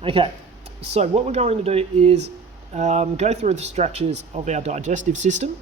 Okay, so what we're going to do is go through the structures of our digestive system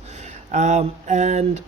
and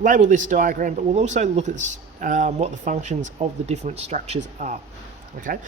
label this diagram, but we'll also look at what the functions of the different structures are. Okay,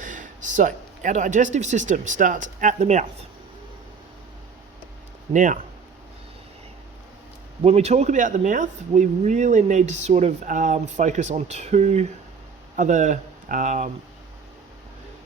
so our digestive system starts at the mouth. Now, when we talk about the mouth, we really need to sort of focus on two other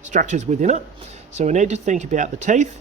structures within it. So we need to think about the teeth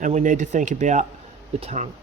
and we need to think about the tongue.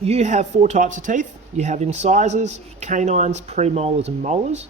You have four types of teeth. You have incisors, canines, premolars and molars.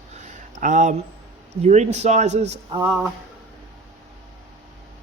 Your incisors are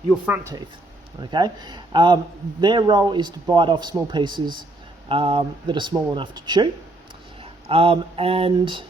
your front teeth. Okay, their role is to bite off small pieces that are small enough to chew. And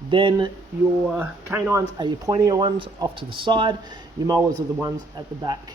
then your canines are your pointier ones off to the side. Your molars are the ones at the back,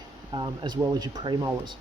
as well as your premolars.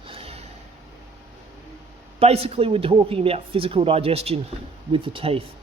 Basically, we're talking about physical digestion with the teeth.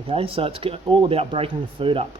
Okay, so it's all about breaking the food up.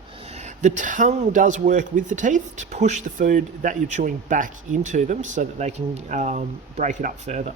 The tongue does work with the teeth to push the food that you're chewing back into them so that they can break it up further.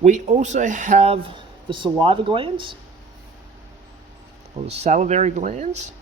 We also have the saliva glands, or the salivary glands.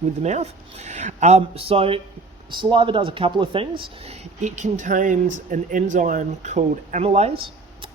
With the mouth. So saliva does a couple of things. It contains an enzyme called amylase,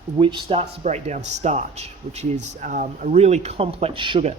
which starts to break down starch, which is a really complex sugar,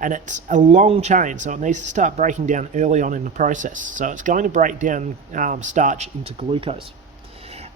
and it's a long chain, so it needs to start breaking down early on in the process. So it's going to break down starch into glucose.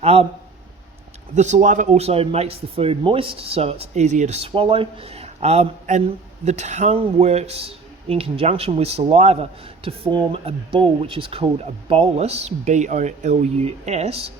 The saliva also makes the food moist, so it's easier to swallow, and the tongue works in conjunction with saliva to form a ball, which is called a bolus, B-O-L-U-S,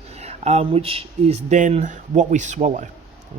which is then what we swallow.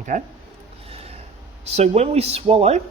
Okay, so when we swallow,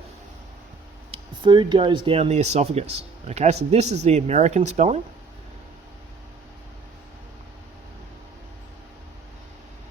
food goes down the esophagus. Okay, so this is the American spelling.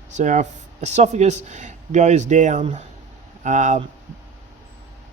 So our esophagus goes down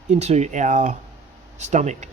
into our stomach.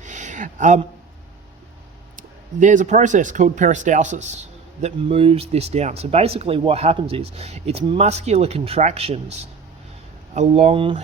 There's a process called peristalsis that moves this down. So basically what happens is it's muscular contractions along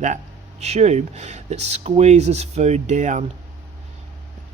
that tube that squeezes food down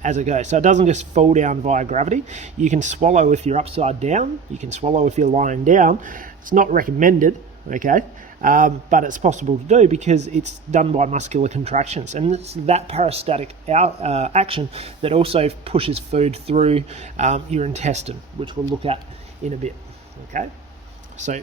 as it goes. So it doesn't just fall down via gravity. You can swallow if you're upside down. You can swallow if you're lying down. It's not recommended, okay? But it's possible to do because it's done by muscular contractions, and it's that peristaltic action that also pushes food through your intestine, which we'll look at in a bit. Okay, so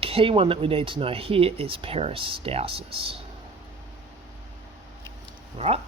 key one that we need to know here is peristalsis. All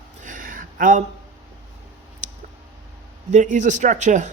right. There is a structure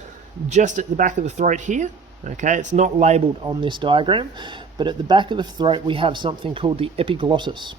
just at the back of the throat here. Okay, it's not labelled on this diagram, but at the back of the throat we have something called the epiglottis.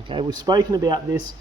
Okay, we've spoken about this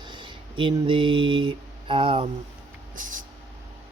in the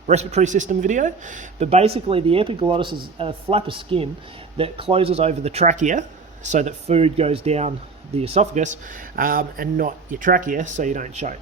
respiratory system video, but basically the epiglottis is a flap of skin that closes over the trachea so that food goes down the esophagus and not your trachea so you don't choke.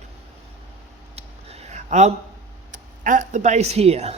At the base here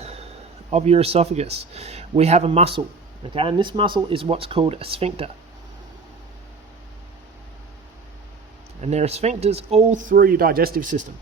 of your esophagus, we have a muscle, okay, and this muscle is what's called a sphincter. And there are sphincters all through your digestive system.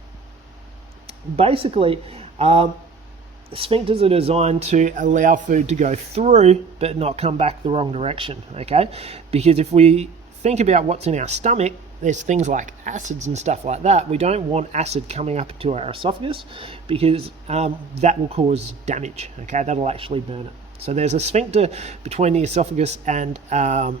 Basically, sphincters are designed to allow food to go through but not come back the wrong direction, okay? Because if we think about what's in our stomach, there's things like acids and stuff like that. We don't want acid coming up to our esophagus because that will cause damage, okay? That'll actually burn it. So there's a sphincter between the esophagus and the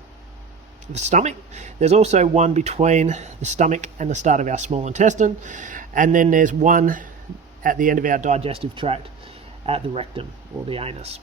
stomach. There's also one between the stomach and the start of our small intestine, and then there's one at the end of our digestive tract at the rectum or the anus.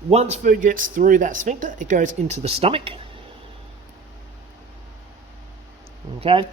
Once food gets through that sphincter, it goes into the stomach. Okay,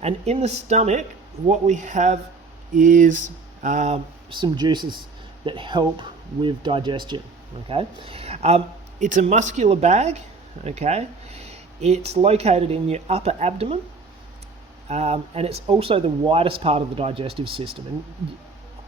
and in the stomach, what we have is some juices that help with digestion. Okay, it's a muscular bag. Okay, it's located in your upper abdomen, and it's also the widest part of the digestive system. And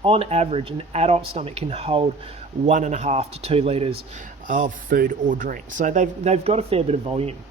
on average, an adult stomach can hold 1.5 to 2 litres of food or drink. So they've got a fair bit of volume.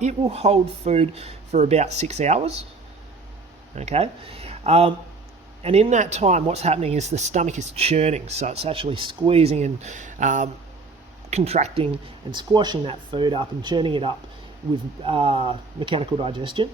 It will hold food for about 6 hours. Okay. And in that time, what's happening is the stomach is churning. So it's actually squeezing and contracting and squashing that food up and churning it up with mechanical digestion.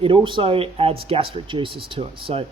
It also adds gastric juices to it. So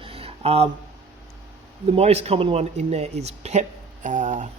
the most common one in there is pepsin,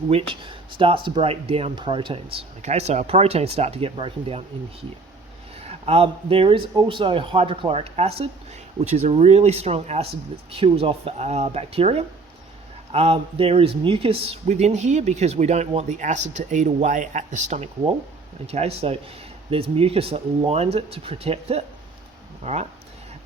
which starts to break down proteins. Okay, so our proteins start to get broken down in here. There is also hydrochloric acid, which is a really strong acid that kills off bacteria. There is mucus within here because we don't want the acid to eat away at the stomach wall. Okay, so there's mucus that lines it to protect it. All right,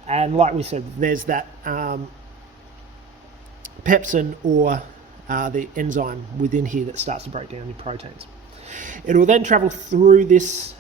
and like we said, there's that pepsin or the enzyme within here that starts to break down your proteins. It will then travel through this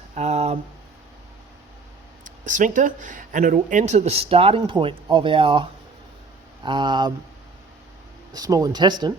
sphincter, and it will enter the starting point of our small intestine,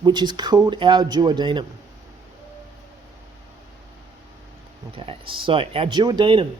which is called our duodenum. Okay, so our duodenum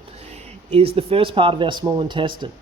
is the first part of our small intestine.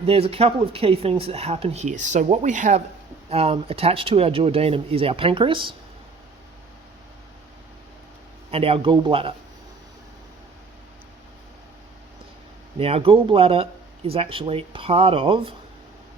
There's a couple of key things that happen here. So what we have attached to our duodenum is our pancreas and our gallbladder. Now, our gallbladder is actually part of,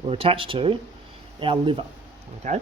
or attached to, our liver. Okay.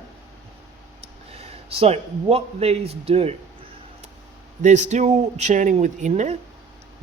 So what these do, there's still churning within there.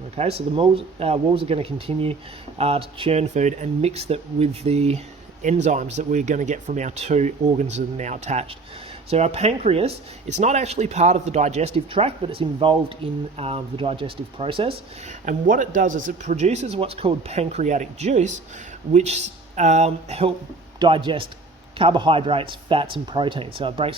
Okay, so the walls are going to continue to churn food and mix that with the enzymes that we're going to get from our 2 organs that are now attached. So our pancreas, it's not actually part of the digestive tract, but it's involved in the digestive process. And what it does is it produces what's called pancreatic juice, which help digest carbohydrates, fats, and proteins. So it breaks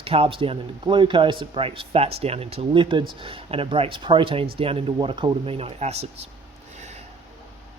carbs down into glucose, it breaks fats down into lipids, and it breaks proteins down into what are called amino acids.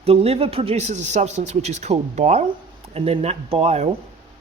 The liver produces a substance which is called bile, and then that bile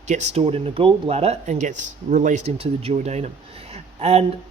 gets stored in the gallbladder and gets released into the duodenum. And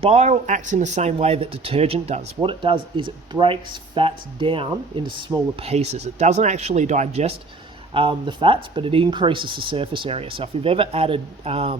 bile acts in the same way that detergent does. What it does is it breaks fats down into smaller pieces. It doesn't actually digest the fats, but it increases the surface area. So if you've ever added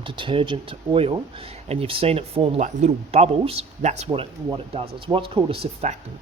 detergent to oil and you've seen it form like little bubbles, that's what it does. It's what's called a surfactant.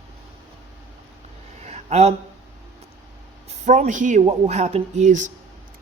From here, what will happen is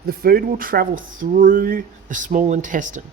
the food will travel through the small intestine.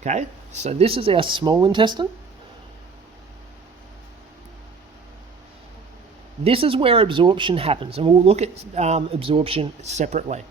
Okay, so this is our small intestine. This is where absorption happens, and we'll look at absorption separately.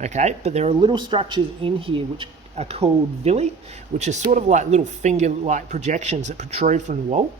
Okay, but there are little structures in here which are called villi, which are sort of like little finger-like projections that protrude from the wall,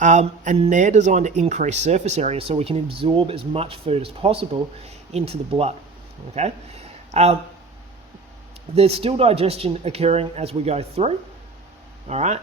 and they're designed to increase surface area so we can absorb as much food as possible into the blood. Okay. There's still digestion occurring as we go through, all right?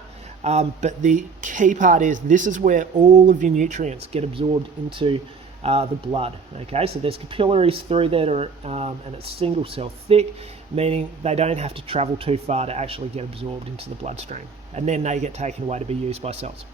But the key part is this is where all of your nutrients get absorbed into the blood, okay? So there's capillaries through there, and it's single cell thick, meaning they don't have to travel too far to actually get absorbed into the bloodstream, and then they get taken away to be used by cells.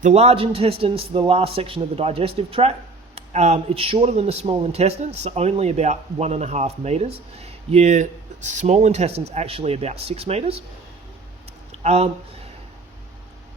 The large intestines, the last section of the digestive tract, it's shorter than the small intestines, so only about 1.5 meters. Your small intestine's actually about 6 meters.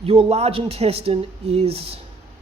Your large intestine is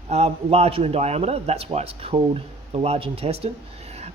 larger in diameter. That's why it's called the large intestine.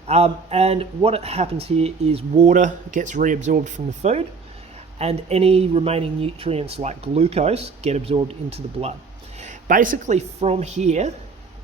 And what happens here is water gets reabsorbed from the food, and any remaining nutrients like glucose get absorbed into the blood. Basically, from here,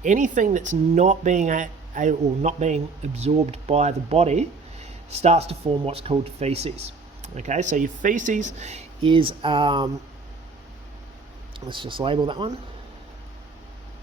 anything that's not being absorbed by the body starts to form what's called feces. Okay, so your feces is, let's just label that one,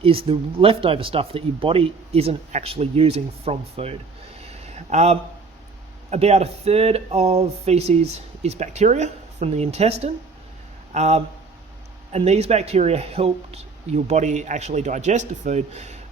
is the leftover stuff that your body isn't actually using from food. About a third of feces is bacteria from the intestine, and these bacteria helped your body actually digest the food,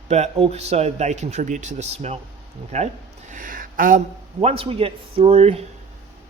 but also they contribute to the smell. Okay. Once we get through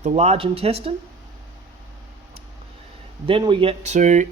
the large intestine, then we get to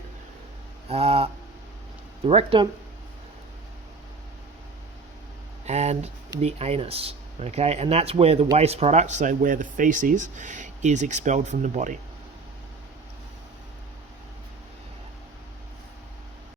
the rectum and the anus. Okay, and that's where the waste products, so where the feces, is expelled from the body.